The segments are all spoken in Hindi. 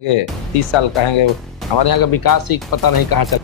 30 साल कहेंगे। हमारे यहाँ का विकास ही पता नहीं कहाँ चल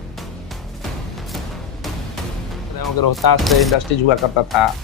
रहे होंगे। रोहतास से इंडस्ट्रीज हुआ करता था,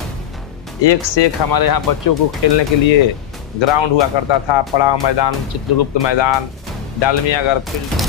एक से एक हमारे यहाँ बच्चों को खेलने के लिए ग्राउंड हुआ करता था। पड़ाव मैदान, चित्रगुप्त मैदान, डालमियागढ़ फील्ड।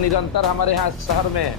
निरंतर हमारे यहाँ शहर में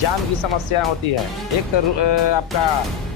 जाम की समस्या होती है। एक आपका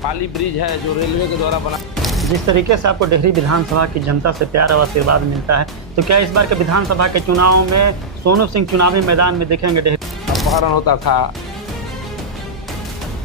पाली ब्रिज है जो रेलवे के द्वारा बना। जिस तरीके से आपको डेहरी विधानसभा की जनता से प्यार और आशीर्वाद मिलता है, तो क्या इस बार के विधानसभा के चुनाव में सोनू सिंह चुनावी मैदान में दिखेंगे? डेहरी अपहरण होता था।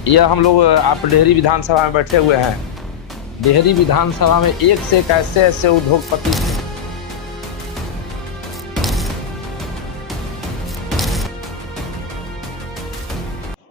यह हम लोग आप डेहरी विधानसभा में बैठे हुए हैं। डेहरी विधानसभा में एक से एक ऐसे उद्योगपति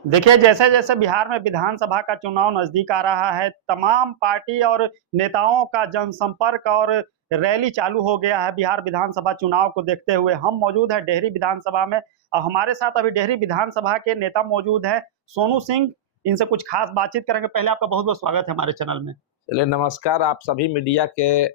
देखिए, जैसे जैसे बिहार में विधानसभा का चुनाव नजदीक आ रहा है, तमाम पार्टी और नेताओं का जनसंपर्क और रैली चालू हो गया है। बिहार विधानसभा चुनाव को देखते हुए हम मौजूद है डेहरी विधानसभा में और हमारे साथ अभी डेहरी विधानसभा के नेता मौजूद है सोनू सिंह। इनसे कुछ खास बातचीत करेंगे। पहले आपका बहुत बहुत स्वागत है हमारे चैनल में। चलिए, नमस्कार आप सभी मीडिया के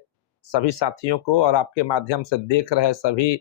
सभी साथियों को और आपके माध्यम से देख रहे सभी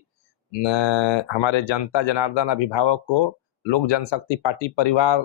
हमारे जनता जनार्दन अभिभावक को लोक जनशक्ति पार्टी परिवार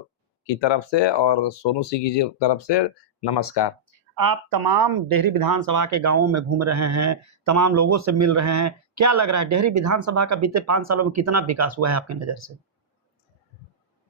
की तरफ से और सोनू सिंह जी की तरफ से नमस्कार। आप तमाम डेहरी विधानसभा के गांवों में घूम रहे हैं, तमाम लोगों से मिल रहे हैं, क्या लग रहा है डेहरी विधानसभा का बीते 5 सालों में कितना विकास हुआ है आपकी नजर से?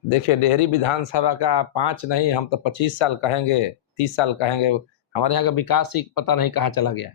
देखिए, डेहरी विधानसभा का 5 नहीं, हम तो 25 साल कहेंगे, 30 साल कहेंगे। हमारे यहाँ का विकास ही पता नहीं कहाँ चला गया।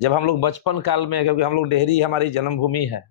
जब हम लोग बचपन काल में, क्योंकि हम लोग डेहरी हमारी जन्मभूमि है,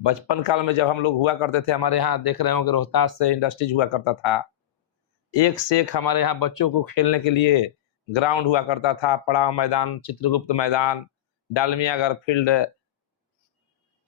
बचपन काल में जब हम लोग हुआ करते थे, हमारे यहाँ देख रहे होंगे रोहतास से इंडस्ट्रीज हुआ करता था। एक से एक हमारे यहाँ बच्चों को खेलने के लिए ग्राउंड हुआ करता था। पड़ाव मैदान, चित्रगुप्त मैदान, डालमियागढ़ फील्ड।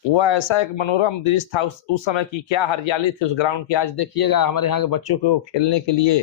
वो ऐसा एक मनोरम दृश्य था उस समय की। क्या हरियाली थी उस ग्राउंड की। आज देखिएगा हमारे यहाँ के बच्चों को खेलने के लिए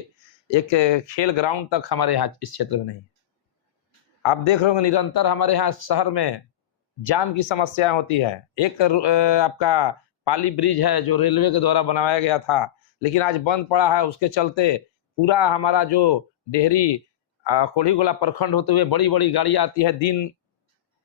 एक खेल ग्राउंड तक हमारे यहाँ इस क्षेत्र में नहीं है। आप देख रहे होंगे निरंतर हमारे यहाँ शहर में जाम की समस्या होती है। एक आपका पाली ब्रिज है जो रेलवे के द्वारा बनाया गया था, लेकिन आज बंद पड़ा है। उसके चलते पूरा हमारा जो डेहरी कोढ़ीगोला प्रखंड होते हुए बड़ी बड़ी गाड़ियां आती है। दिन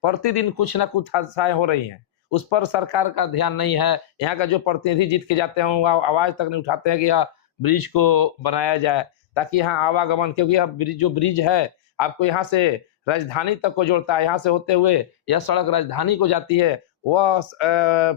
प्रतिदिन कुछ ना कुछ हादसाएं हो रही हैं। उस पर सरकार का ध्यान नहीं है। यहाँ का जो प्रतिनिधि जीत के जाते हैं वो आवाज तक नहीं उठाते हैं कि यह ब्रिज को बनाया जाए ताकि यहाँ आवागमन, क्योंकि यह जो ब्रिज है आपको यहाँ से राजधानी तक को जोड़ता है। यहाँ से होते हुए यह सड़क राजधानी को जाती है। वह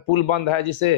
पुल बंद है, जिसे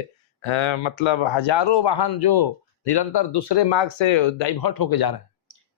मतलब हजारों वाहन जो निरंतर दूसरे मार्ग से डाइवर्ट होके जा रहे हैं।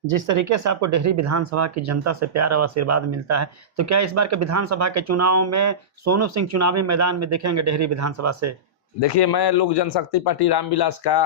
जिस तरीके से आपको डेहरी विधानसभा की जनता से प्यार और आशीर्वाद मिलता है, तो क्या इस बार के विधानसभा के चुनाव में सोनू सिंह चुनावी मैदान में दिखेंगे डेहरी विधानसभा से? देखिए, मैं लोक जनशक्ति पार्टी रामविलास का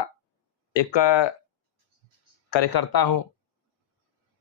एक कार्यकर्ता हूं।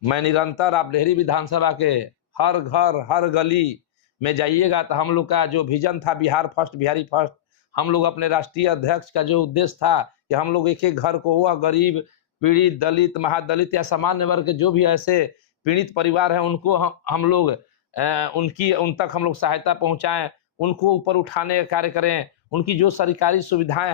मैं निरंतर आप डेहरी विधानसभा के हर घर हर गली में जाइएगा तो हम लोग का जो विजन था बिहार फर्स्ट, बिहारी फर्स्ट, हम लोग अपने राष्ट्रीय अध्यक्ष का जो उद्देश्य था कि हम लोग एक एक घर को, वह गरीब, पीड़ित, दलित, महादलित या सामान्य वर्ग के जो भी ऐसे पीड़ित परिवार हैं उनको हम लोग उन तक हम लोग सहायता पहुंचाएं, उनको ऊपर उठाने का कार्य करें। उनकी जो सरकारी सुविधाएं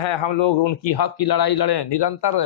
हैं हम लोग उनकी हक की लड़ाई लड़ें। निरंतर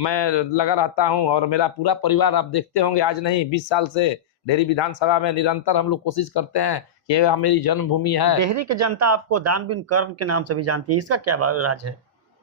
मैं लगा रहता हूं और मेरा पूरा परिवार, आप देखते होंगे आज नहीं 20 साल से डेहरी विधानसभा में निरंतर हम लोग कोशिश करते हैं कि यह मेरी जन्मभूमि है। डेहरी की जनता आपको दानवीर कर्ण के नाम से भी जानती है, इसका क्या राज है?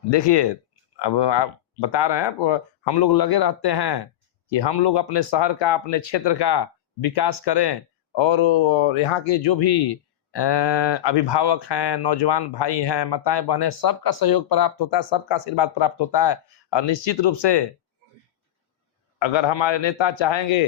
देखिए, अब आप बता रहे हैं, हम लोग लगे रहते हैं कि हम लोग अपने शहर का, अपने क्षेत्र का विकास करें और यहाँ के जो भी अभिभावक हैं, नौजवान भाई हैं, माताएं बहनें, सबका सहयोग प्राप्त होता है, सबका आशीर्वाद प्राप्त होता है। और निश्चित रूप से अगर हमारे नेता चाहेंगे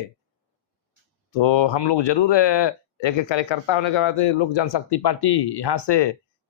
तो हम लोग जरूर एक कार्यकर्ता होने के बाद लोक जनशक्ति पार्टी यहाँ से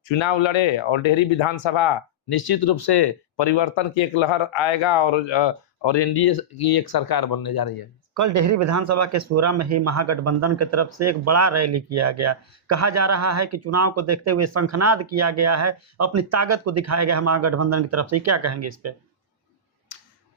चुनाव लड़े और डेहरी विधानसभा निश्चित रूप से परिवर्तन की एक लहर आएगा और एनडीए की एक सरकार बनने जा रही है। कल डेहरी विधानसभा के सूरा में ही महागठबंधन की तरफ से एक बड़ा रैली किया गया। कहा जा रहा है कि चुनाव को देखते हुए शंखनाद किया गया है, अपनी ताकत को दिखाया गया है महागठबंधन की तरफ से। क्या कहेंगे इस पे?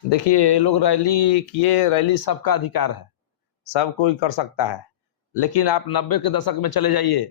देखिए, ये लोग रैली किए, रैली सबका अधिकार है, सब कोई कर सकता है। लेकिन आप 90 के दशक में चले जाइए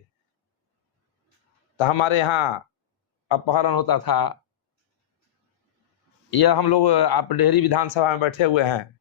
तो हमारे यहाँ अपहरण होता था। यह हम लोग आप डेहरी विधानसभा में बैठे हुए हैं।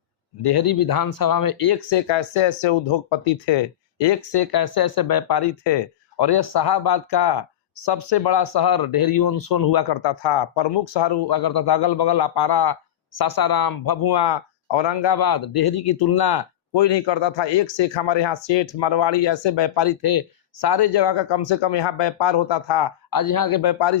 डेहरी विधानसभा में एक से एक ऐसे उद्योगपति थे एक से एक ऐसे ऐसे व्यापारी थे। और यह शाहाबाद का सबसे बड़ा शहर डेहरी ऑन सोन हुआ करता था, प्रमुख शहर हुआ करता था। अगल बगल अपारा, सासाराम, भभुआ, औरंगाबाद, डेहरी की तुलना कोई नहीं करता था। एक से एक हमारे यहाँ सेठ, मारवाड़ी ऐसे व्यापारी थे। सारे जगह का कम से कम यहाँ व्यापार होता था। आज यहाँ के व्यापारी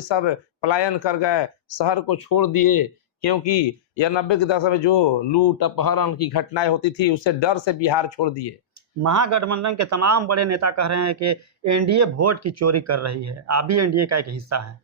सब पलायन कर गए, शहर को छोड़ दिए, क्योंकि यह 90 के दशक में जो लूट अपहरण की घटनाएं होती थी, उससे डर से बिहार छोड़ दिए। महागठबंधन के तमाम बड़े नेता कह रहे हैं कि एनडीए वोट की चोरी कर रही है। आप भी एनडीए का एक हिस्सा है।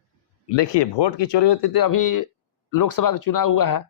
देखिए, वोट की चोरी होती थी, अभी लोकसभा का चुनाव हुआ है,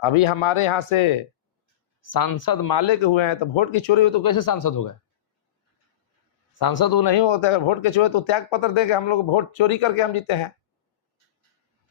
अभी हमारे यहाँ से सांसद माले के हुए हैं, तो वोट की चोरी हुई तो कैसे सांसद हो गए? सांसद वो नहीं होते। अगर वोट के चोरी तो त्याग पत्र देके हम लोग वोट चोरी करके हम जीते हैं।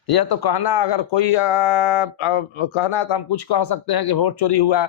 यह तो कहना, अगर कोई कहना है तो हम कुछ कह सकते हैं कि वोट चोरी हुआ।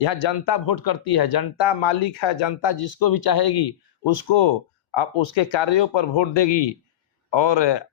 यहाँ जनता वोट करती है, जनता मालिक है, जनता जिसको भी चाहेगी उसको आप उसके कार्यों पर वोट देगी। और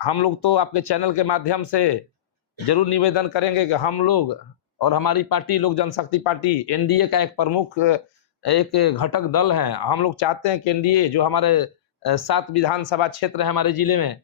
हम लोग तो आपके चैनल के माध्यम से जरूर निवेदन करेंगे कि हम लोग और हमारी पार्टी लोक जनशक्ति पार्टी एनडीए का एक प्रमुख एक घटक दल है। हम लोग चाहते हैं कि एनडीए जो हमारे 7 विधानसभा क्षेत्र है हमारे जिले में,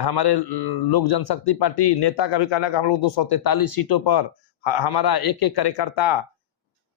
हमारे लोक जनशक्ति पार्टी नेता का भी कहना है कि हम लोग 243 सीटों पर हमारा एक एक कार्यकर्ता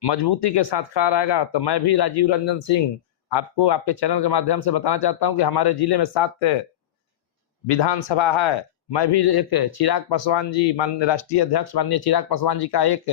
मजबूती के साथ खड़ा रहेगा। तो मैं भी राजीव रंजन सिंह आपको आपके चैनल के माध्यम से बताना चाहता हूं कि हमारे जिले में 7 विधानसभा है। मैं भी एक चिराग पासवान जी, माननीय राष्ट्रीय अध्यक्ष माननीय चिराग पासवान जी का एक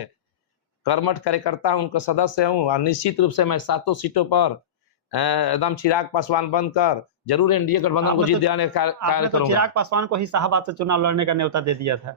कर्मठ कार्यकर्ता हूं, उनका सदस्य हूं। और निश्चित रूप से मैं 7 सीटों पर एकदम चिराग पासवान बनकर जरूर एनडीए गठबंधन को जीत दिलाने का कार्य तो करूंगा। चिराग पासवान को ही शाहबाद से चुनाव लड़ने का न्योता दे दिया था।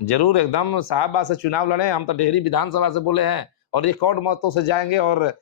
जरूर, एकदम शाहबाद से चुनाव लड़े। हम तो डेहरी विधानसभा से बोले हैं और रिकॉर्ड मतों से जाएंगे। और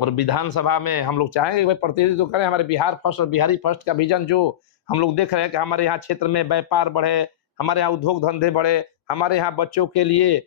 विधानसभा में हम लोग चाहेंगे कि प्रतिनिधित्व करें हमारे बिहार फर्स्ट और बिहारी फर्स्ट का विजन जो हम लोग देख रहे हैं कि हमारे यहाँ क्षेत्र में व्यापार बढ़े, हमारे यहाँ उद्योग धंधे बढ़े, हमारे यहाँ बच्चों के लिए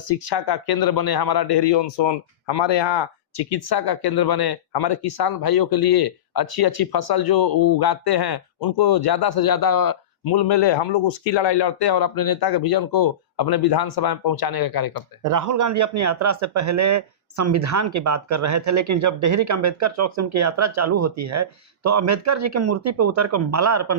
शिक्षा का केंद्र बने हमारा डेहरी ऑन सोन, हमारे यहाँ चिकित्सा का केंद्र बने, हमारे किसान भाइयों के लिए अच्छी अच्छी फसल जो उगाते हैं उनको ज्यादा से ज्यादा मूल्य मिले। हम लोग उसकी लड़ाई लड़ते हैं और अपने नेता के विजन को अपने विधानसभा में पहुंचाने का कार्य करते हैं। राहुल गांधी अपनी यात्रा से पहले संविधान की बात कर रहे थे, लेकिन जब डेहरी के अम्बेडकर चौक से उनकी यात्रा चालू होती है तो अम्बेडकर जी की मूर्ति पर उतर कर माला अर्पण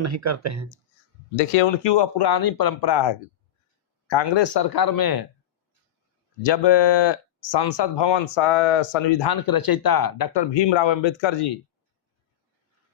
नहीं करते हैं। देखिए, उनकी वो पुरानी परंपरा है। कांग्रेस सरकार में जब संसद भवन संविधान के रचयिता डॉक्टर भीमराव अंबेडकर जी,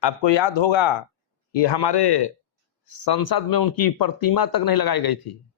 आपको याद होगा कि हमारे संसद में उनकी प्रतिमा तक नहीं लगाई गई थी।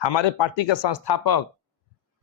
हमारे पार्टी के संस्थापक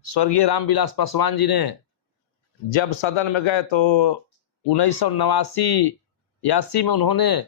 स्वर्गीय रामविलास पासवान जी ने जब सदन में गए तो 1989-81 में उन्होंने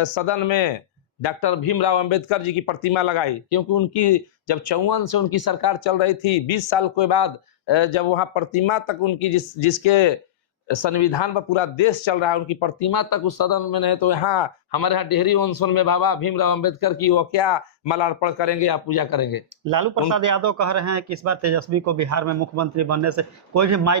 सदन में डॉक्टर भीमराव अंबेडकर जी की प्रतिमा लगाई, क्योंकि उनकी जब 54 से उनकी सरकार चल रही थी, 20 साल के बाद जब वहां प्रतिमा तक उनकी जिसके संविधान पर पूरा देश चल रहा है, उनकी प्रतिमा तक उस सदन में नहीं, तो यहाँ हमारे यहाँ डेहरी ऑन सोन में बाबा भीमराव अंबेडकर की वो क्या मालार्पण करेंगे या पूजा करेंगे। लालू प्रसाद यादव कह रहे हैं कि इस बार तेजस्वी को बिहार में मुख्यमंत्री बनने से कोई भी माई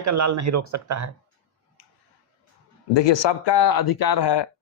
का लाल नहीं रोक सकता है। देखिए, सबका अधिकार है,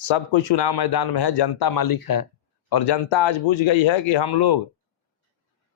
सब कोई चुनाव मैदान में है, जनता मालिक है। और जनता आज बुझ गई है कि हम लोग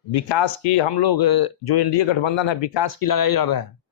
विकास की, हम लोग जो एनडीए गठबंधन है विकास की लड़ाई लड़ रहे हैं।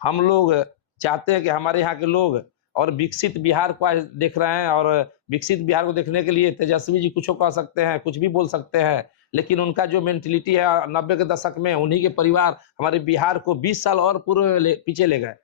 हम लोग चाहते हैं कि हमारे यहाँ के लोग और विकसित बिहार को आज देख रहे हैं। और विकसित बिहार को देखने के लिए तेजस्वी जी कुछ कह सकते हैं, कुछ भी बोल सकते हैं, लेकिन उनका जो मेंटलिटी है 90 के दशक में उन्हीं के परिवार हमारे बिहार को 20 साल और पीछे ले गए।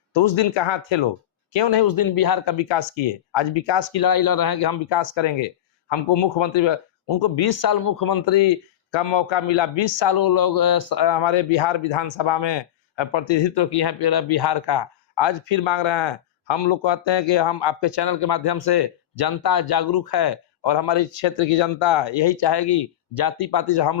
तो उस दिन कहाँ थे लोग? क्यों नहीं उस दिन बिहार का विकास किए? आज विकास की लड़ाई लड़ रहे हैं कि हम विकास करेंगे, हमको मुख्यमंत्री। उनको 20 साल मुख्यमंत्री का मौका मिला, 20 साल वो लोग हमारे बिहार विधानसभा में प्रतिनिधित्व किए हैं पूरा बिहार का। आज फिर मांग रहे हैं। हम लोग कहते हैं कि हम आपके चैनल के माध्यम से, जनता जागरूक है और हमारे क्षेत्र की जनता यही चाहेगी। जाति पाति, हम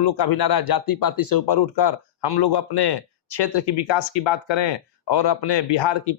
लोग का भी नारा है, जाति पाति से ऊपर उठकर हम लोग अपने क्षेत्र की विकास की बात करें और अपने बिहार की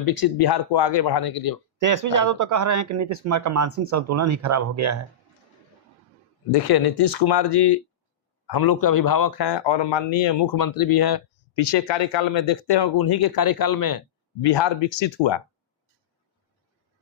विकसित बिहार को आगे बढ़ाने के लिए। तेजस्वी यादव तो कह रहे हैं कि नीतीश कुमार का मानसिक संतुलन ही खराब हो गया है। देखिए, नीतीश कुमार जी हम लोग के अभिभावक हैं और माननीय मुख्यमंत्री भी हैं। पिछले कार्यकाल में देखते हैं कि उन्हीं के कार्यकाल में बिहार विकसित हुआ।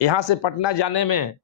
यहां से पटना जाने में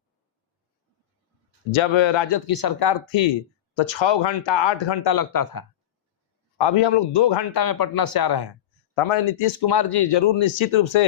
जब राजद की सरकार थी तो 6 घंटा 8 घंटा लगता था। अभी हम लोग 2 घंटा में पटना से आ रहे हैं। तो हमारे नीतीश कुमार जी जरूर निश्चित रूप से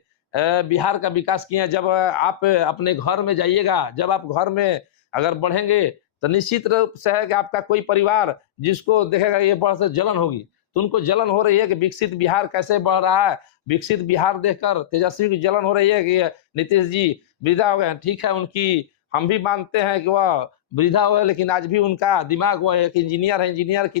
बिहार का विकास किए हैं। जब आप अपने घर में जाइएगा, जब आप घर में अगर बढ़ेंगे तो निश्चित रूप से है कि आपका कोई परिवार जिसको देखेगा ये बड़ा से जलन होगी, तो उनको जलन हो रही है कि विकसित बिहार कैसे बढ़ रहा है। विकसित बिहार देखकर तेजस्वी की जलन हो रही है कि नीतीश जी वृद्धा हो गए हैं। ठीक है, उनकी हम भी मानते हैं कि वह वृद्धा हो गए, लेकिन आज भी उनका दिमाग वह एक इंजीनियर है, इंजीनियर की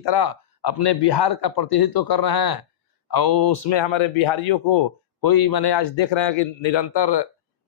तरह अपने बिहार का प्रतिनिधित्व कर रहे हैं। और उसमें हमारे बिहारियों को कोई मैंने आज देख रहे हैं कि निरंतर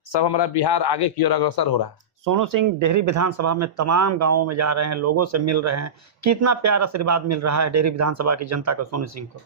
सब हमारा बिहार आगे की ओर अग्रसर हो रहा है। सोनू सिंह डेहरी विधानसभा में तमाम गांवों में जा रहे हैं, लोगों से मिल रहे हैं, कितना प्यार आशीर्वाद मिल रहा है डेहरी विधानसभा की जनता को सोनू सिंह को?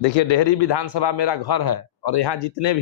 देखिए, डेहरी विधानसभा मेरा घर है और यहाँ जितना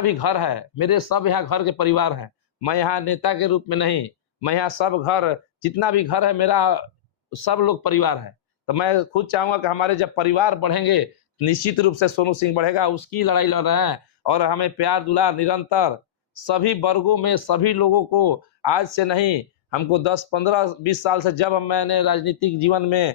भी घर है, मेरे सब यहाँ घर के परिवार हैं। मैं यहाँ नेता के रूप में नहीं, मैं यहाँ सब घर जितना भी घर है मेरा, सब लोग परिवार है। तो मैं खुद चाहूंगा कि हमारे जब परिवार बढ़ेंगे, निश्चित रूप से सोनू सिंह बढ़ेगा। उसकी लड़ाई लड़ रहे हैं और हमें प्यार दुलार निरंतर सभी वर्गों में सभी लोगों को, आज से नहीं, हमको 10, 15, 20 साल से जब मैंने राजनीतिक जीवन में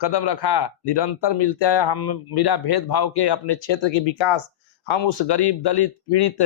कदम रखा, निरंतर मिलते हैं हम। बिना भेदभाव के अपने क्षेत्र के विकास, हम उस गरीब दलित पीड़ित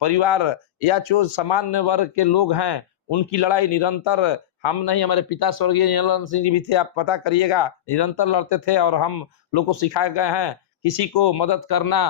परिवार या जो सामान्य वर्ग के लोग हैं, उनकी लड़ाई निरंतर हम नहीं, हमारे पिता स्वर्गीय नीलम सिंह जी भी थे, आप पता करिएगा, निरंतर लड़ते थे और हम लोग को सिखाए गए हैं किसी को मदद करना।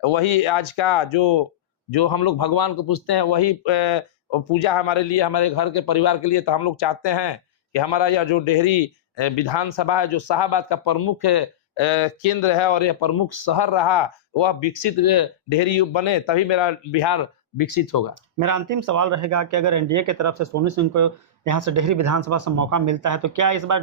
वही आज का जो हम लोग भगवान को पूछते हैं, वही पूजा हमारे लिए, हमारे घर के परिवार के लिए। तो हम लोग चाहते हैं कि हमारा यह जो डेहरी विधानसभा है, जो शाहाबाद का प्रमुख केंद्र है और यह प्रमुख शहर रहा, वह विकसित डेहरी बने, तभी मेरा बिहार विकसित होगा। मेरा अंतिम सवाल रहेगा कि अगर एनडीए की तरफ से सोनू सिंह को यहाँ से डेहरी विधानसभा से मौका मिलता है, तो क्या इस बार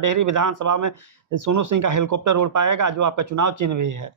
डेहरी विधानसभा में सोनू सिंह का हेलीकॉप्टर उड़ पाएगा, जो आपका चुनाव चिन्ह भी है?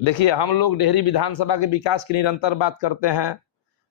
देखिए, हम लोग डेहरी विधानसभा के विकास की निरंतर बात करते हैं।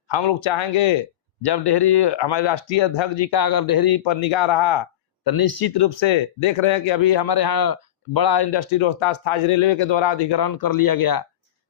हम लोग चाहेंगे जब डेहरी, हमारे राष्ट्रीय अध्यक्ष जी का अगर डेहरी पर निगाह रहा, तो निश्चित रूप से देख रहे हैं कि अभी हमारे यहाँ बड़ा इंडस्ट्री रोहतास था, आज रेलवे के द्वारा अधिग्रहण कर लिया गया।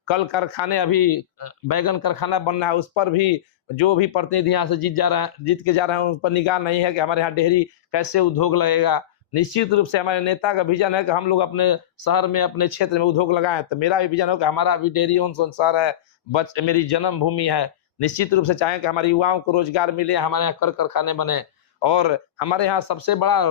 कल कारखाने, अभी बैगन कारखाना बन रहा है, उस पर भी जो भी प्रतिनिधि यहाँ से जीत के जा रहे हैं, उस पर निगाह नहीं है कि हमारे यहाँ डेहरी कैसे उद्योग लगेगा। निश्चित रूप से हमारे नेता का विजन है कि हम लोग अपने शहर में, अपने क्षेत्र में उद्योग लगाएं। तो मेरा भी विजन हो कि हमारा भी डेहरी ओन संसार है, मेरी जन्मभूमि है। निश्चित रूप से चाहें कि हमारे युवाओं को रोजगार मिले, हमारे यहाँ कर कारखाने बने। और हमारे यहाँ सबसे बड़ा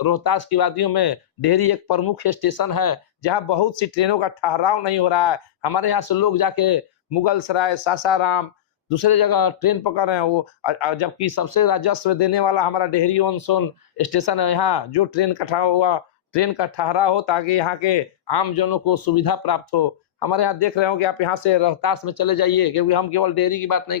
रोहतास की वादियों में डेहरी एक प्रमुख स्टेशन है, जहाँ बहुत सी ट्रेनों का ठहराव नहीं हो रहा है। हमारे यहाँ से लोग जाके मुगलसराय, सासाराम, दूसरे जगह ट्रेन पकड़ रहे हैं, वो जबकि सबसे राजस्व देने वाला हमारा डेहरी ऑन सोन स्टेशन है। यहाँ जो ट्रेन का ठहराव हो, ताकि यहाँ के आम जनों को सुविधा प्राप्त हो। हमारे यहाँ देख रहे हो कि आप यहाँ से रोहतास में चले जाइए, क्योंकि हम केवल डेहरी की बात नहीं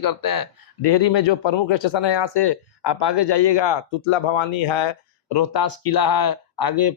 करते हैं। डेहरी में जो प्रमुख स्टेशन है, यहाँ से आप आगे जाइएगा, तुतला भवानी है, रोहतास किला है, आगे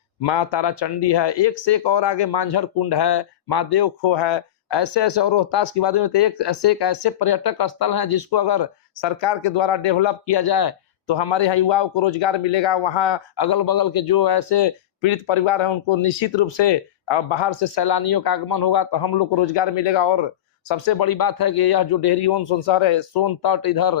माँ तारा चंडी है, एक से एक और आगे मांझर कुंड है, महादेव खो है, ऐसे ऐसे। और रोहतास की बात में तो एक ऐसे पर्यटक स्थल हैं जिसको अगर सरकार के द्वारा डेवलप किया जाए, तो हमारे यहाँ युवाओं को रोजगार मिलेगा। वहाँ अगल बगल के जो ऐसे पीड़ित परिवार हैं, उनको निश्चित रूप से बाहर से सैलानियों का आगमन होगा, तो हम लोग को रोजगार मिलेगा। और सबसे बड़ी बात है कि यह जो डेहरी ओन सोन शहर है, सोन तट इधर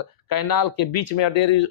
कैनाल के बीच में डेहरी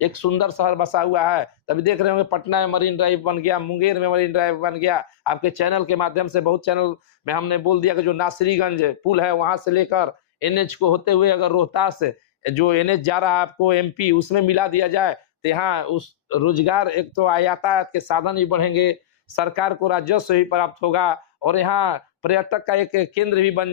एक सुंदर शहर बसा हुआ है। तभी देख रहे होंगे पटना में मरीन ड्राइव बन गया, मुंगेर में मरीन ड्राइव बन गया। आपके चैनल के माध्यम से, बहुत चैनल में हमने बोल दिया कि जो नासरीगंज पुल है, वहां से लेकर एनएच को होते हुए अगर रोहतास जो एनएच जा रहा है आपको एमपी, उसमें मिला दिया जाए, तो यहाँ उस रोजगार, एक तो यातायात के साधन भी बढ़ेंगे, सरकार को राजस्व भी प्राप्त होगा, और यहाँ पर्यटक का एक केंद्र भी बन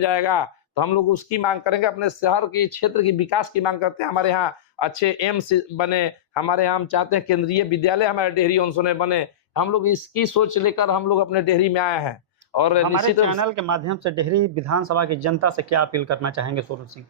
जाएगा। तो हम लोग उसकी मांग करेंगे, अपने शहर के क्षेत्र की विकास की मांग करते हैं। हमारे यहाँ अच्छे एम्स बने, हमारे यहाँ हम चाहते हैं केंद्रीय विद्यालय हमारे डेहरी ऑनसोन में बने। हम लोग इसकी सोच लेकर हम लोग अपने डेहरी में आए हैं। और हमारे चैनल के माध्यम से डेहरी विधानसभा की जनता से क्या अपील करना चाहेंगे सोनू सिंह?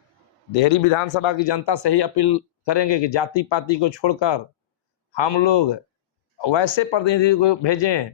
डेहरी विधानसभा की जनता से ही अपील करेंगे कि जाति पाति को छोड़कर हम लोग वैसे प्रतिनिधि को भेजें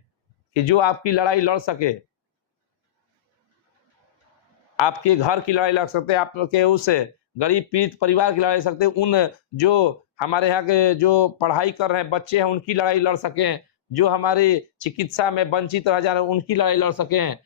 कि जो आपकी लड़ाई लड़ सके, आपके घर की लड़ाई लड़ सकते हैं, आपके उस गरीब पीड़ित परिवार की लड़ाई सकते हैं, उन जो हमारे यहाँ के जो पढ़ाई कर रहे हैं बच्चे हैं, उनकी लड़ाई लड़ सकें, जो हमारी चिकित्सा में वंचित रह जा रहे हैं, उनकी लड़ाई लड़ सकें।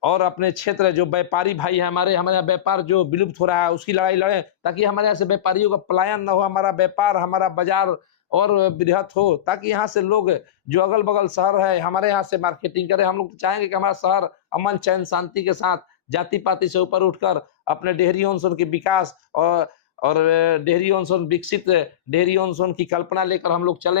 और अपने क्षेत्र जो व्यापारी भाई है, हमारे यहाँ व्यापार जो विलुप्त हो रहा है, उसकी लड़ाई लड़ें, ताकि हमारे यहाँ से व्यापारियों का पलायन न हो, हमारा व्यापार, हमारा बाजार और वृहत हो, ताकि यहाँ से लोग जो अगल-बगल शहर है, हमारे यहाँ से मार्केटिंग करें। हम लोग तो चाहेंगे कि हमारा शहर अमन, चैन, शांति के साथ जाति-पाति से ऊपर उठकर अपने डेहरी ऑन सोन के विकास और डेहरी ऑन सोन विकसित डेहरी ऑन सोन की कल्पना लेकर हम लोग चले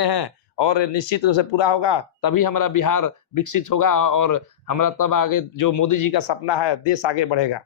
हैं, और निश्चित रूप से पूरा होगा, तभी हमारा बिहार विकसित होगा और हमारा तब आगे जो मोदी जी का सपना है, देश आगे बढ़ेगा।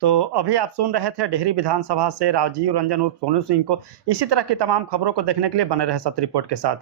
तो अभी आप सुन रहे थे डेहरी विधानसभा से राजीव रंजन उर्फ सोनू सिंह को। इसी तरह की तमाम खबरों को देखने के लिए बने रहे सत्य रिपोर्ट के साथ।